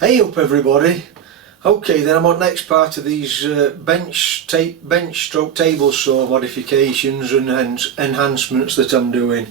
Hey up everybody. Okay then, I'm on the next part of these bench stroke table saw modifications and enhancements that I'm doing.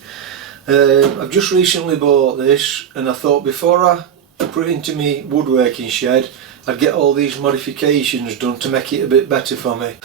I've just recently bought this and I thought before I put it into my woodworking shed I'd get all these modifications done to make it a bit better for me.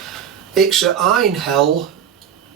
It's an Einhell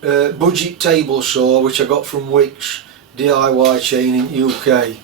budget table saw which I got from Wickes DIY chain in UK.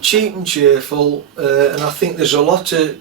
Cheap and cheerful, and I think there's a lot of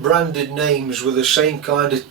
branded names with the same kind of,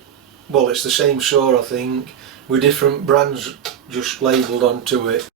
well, it's the same saw I think, with different brands just labelled onto it.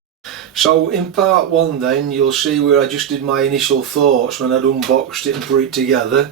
So in part one then you'll see where I just did my initial thoughts when I'd unboxed it and put it together.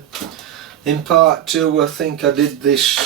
In part two I think I did this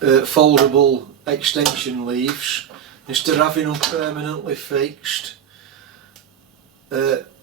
foldable extension leaves instead of having them permanently fixed,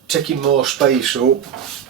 taking more space up.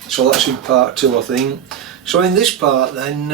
So that's in part two I think. So in this part then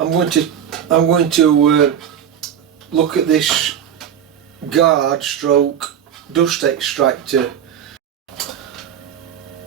I'm going to look at this guard stroke dust extractor.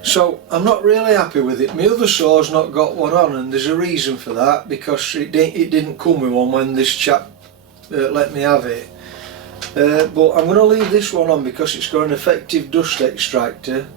So I'm not really happy with it. My other saw's not got one on, and there's a reason for that, because it didn't come with one when this chap let me have it. But I'm going to leave this one on because it's got an effective dust extractor.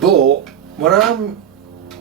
But when I'm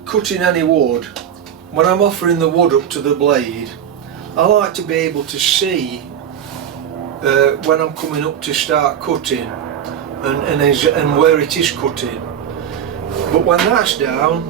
cutting any wood, when I'm offering the wood up to the blade, I like to be able to see when I'm coming up to start cutting and where it is cutting. But when that's down,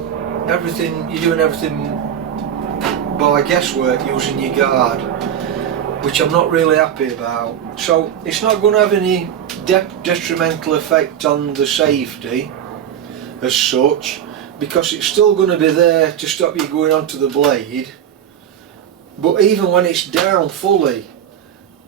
you're doing everything by guesswork using your guard, which I'm not really happy about. So it's not going to have any detrimental effect on the safety as such, because it's still going to be there to stop you going onto the blade. But even when it's down fully,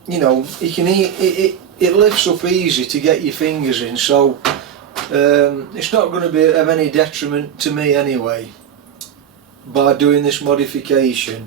you know, it lifts up easy to get your fingers in, so it's not going to be of any detriment to me anyway by doing this modification.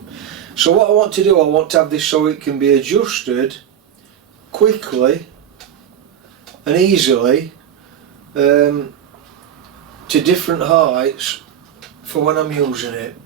So what I want to do, I want to have this so it can be adjusted quickly and easily to different heights for when I'm using it.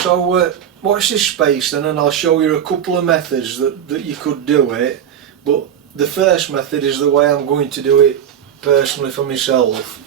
So watch this space then, and I'll show you a couple of methods that you could do it, but the first method is the way I'm going to do it personally for myself.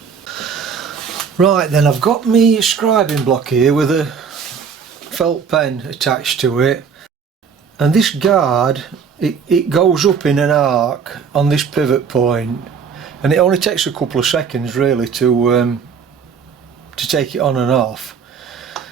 Right then, I've got my scribing block here with a felt pen attached to it, and this guard, it goes up in an arc on this pivot point, and it only takes a couple of seconds really to take it on and off.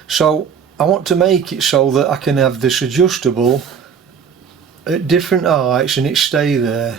So I want to make it so that I can have this adjustable at different heights and it stay there.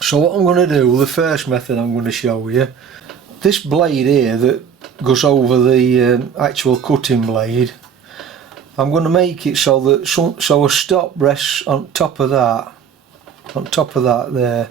So what I'm going to do, the first method I'm going to show you, this blade here that goes over the actual cutting blade, I'm going to make it so that so a stop rests on top of that there.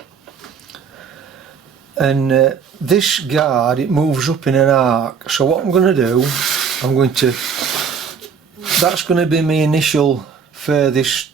And this guard, it moves up in an arc. So what I'm going to do, that's going to be my initial furthest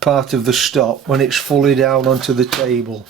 part of the stop when it's fully down onto the table.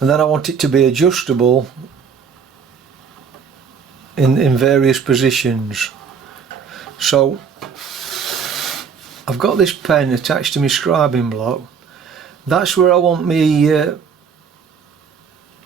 And then I want it to be adjustable in various positions. So I've got this pen attached to my scribing block. That's where I want my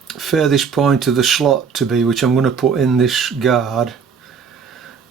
furthest point of the slot to be, which I'm going to put in this guard.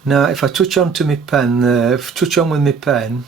Now if I touch onto my pen there, touch on with my pen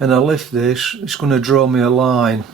and I lift this, it's going to draw me a line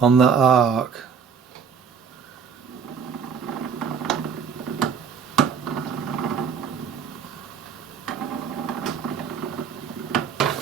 on that arc.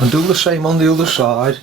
And do the same on the other side.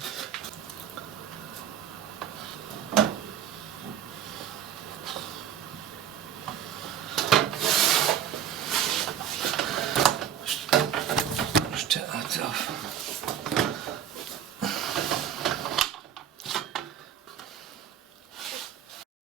Take that off.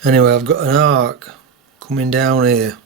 Anyway, I've got an arc coming down here.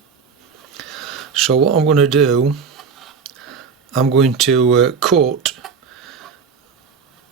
So what I'm going to do, I'm going to cut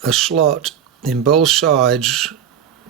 a slot in both sides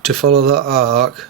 to follow that arc.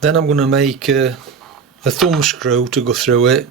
Then I'm going to make a a thumb screw to go through it.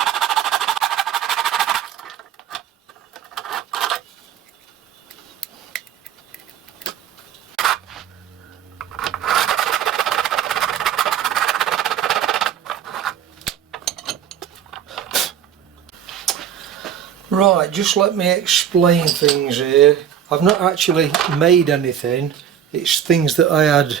Right, just let me explain things here. I've not actually made anything, it's things that I had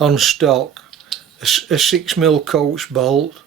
on stock. A 6mm coach bolt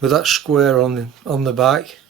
with that square on the back.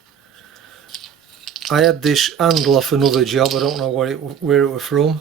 I had this handle off another job, I don't know where it was from,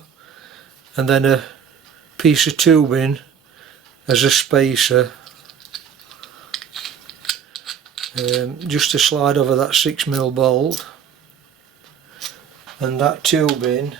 and then a piece of tubing as a spacer, just to slide over that 6mm bolt, and that tubing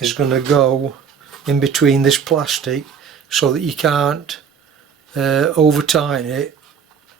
is going to go in between this plastic so that you can't over tighten it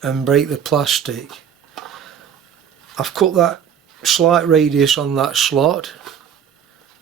and break the plastic. I've cut that slight radius on that slot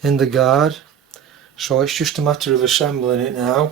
in the guard, so it's just a matter of assembling it now.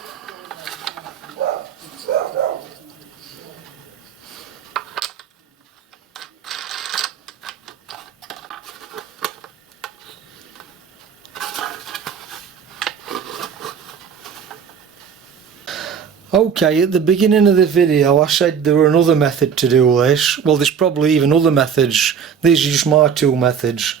Okay, at the beginning of the video I said there were another method to do this. Well, there's probably even other methods. These are just my two methods.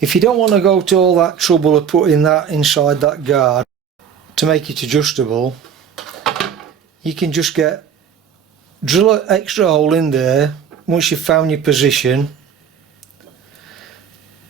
If you don't want to go to all that trouble of putting that inside that guard to make it adjustable, you can just drill an extra hole in there once you've found your position.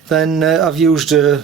Then I've used I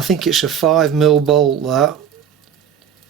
think it's a 5mm bolt, that,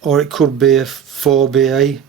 or it could be a 4BA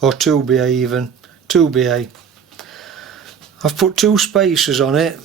or 2BA even, 2BA. I've put two spacers on it.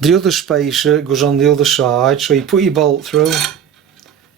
The other spacer goes on the other side, so you put your bolt through,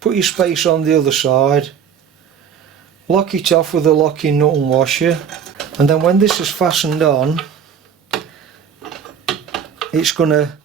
put your spacer on the other side, lock it off with a locking nut and washer, and then when this is fastened on, it's gonna,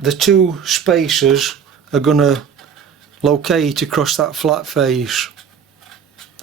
the two spacers are going to locate across that flat face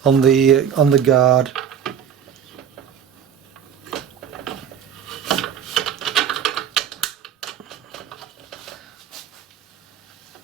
on the guard.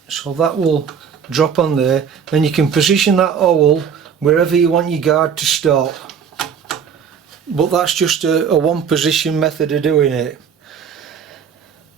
So that will drop on there, and you can position that hole wherever you want your guard to stop. But that's just a one position method of doing it.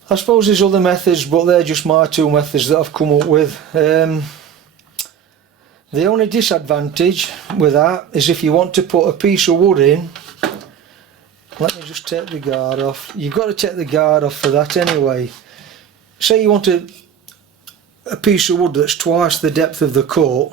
I suppose there's other methods, but they're just my two methods that I've come up with. The only disadvantage with that is if you want to put a piece of wood in. Let me just take the guard off. You've got to take the guard off for that anyway. Say you want a piece of wood that's twice the depth of the cut,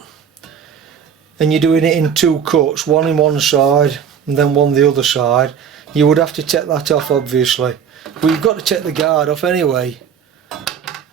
and you're doing it in two cuts, one in one side and then one the other side. You would have to take that off, obviously. But you've got to take the guard off anyway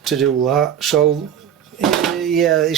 to do that. So yeah,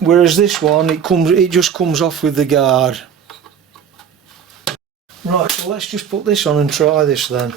whereas this one, it just comes off with the guard. Right, so let's just put this on and try this then.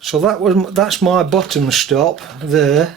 So that's my bottom stop there,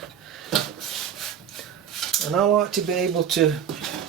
and I like to be able to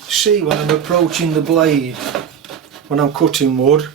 see when I'm approaching the blade when I'm cutting wood,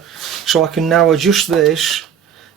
so I can now adjust this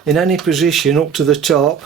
in any position up to the top,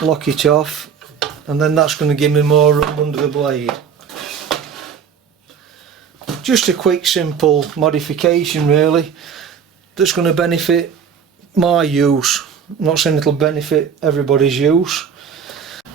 lock it off, and then that's going to give me more room under the blade. Just a quick simple modification really that's going to benefit my use. I'm not saying it'll benefit everybody's use.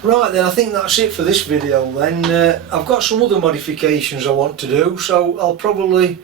Right then, I think that's it for this video then. I've got some other modifications I want to do, so I'll probably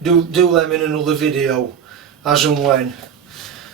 do them in another video as and when.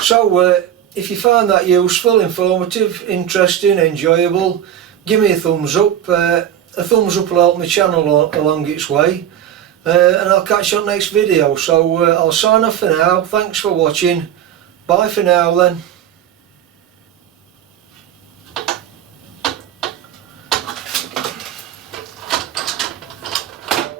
So if you find that useful, informative, interesting, enjoyable, give me a thumbs up. A thumbs up will help my channel along its way. And I'll catch you on next video. So I'll sign off for now. Thanks for watching. Bye for now then.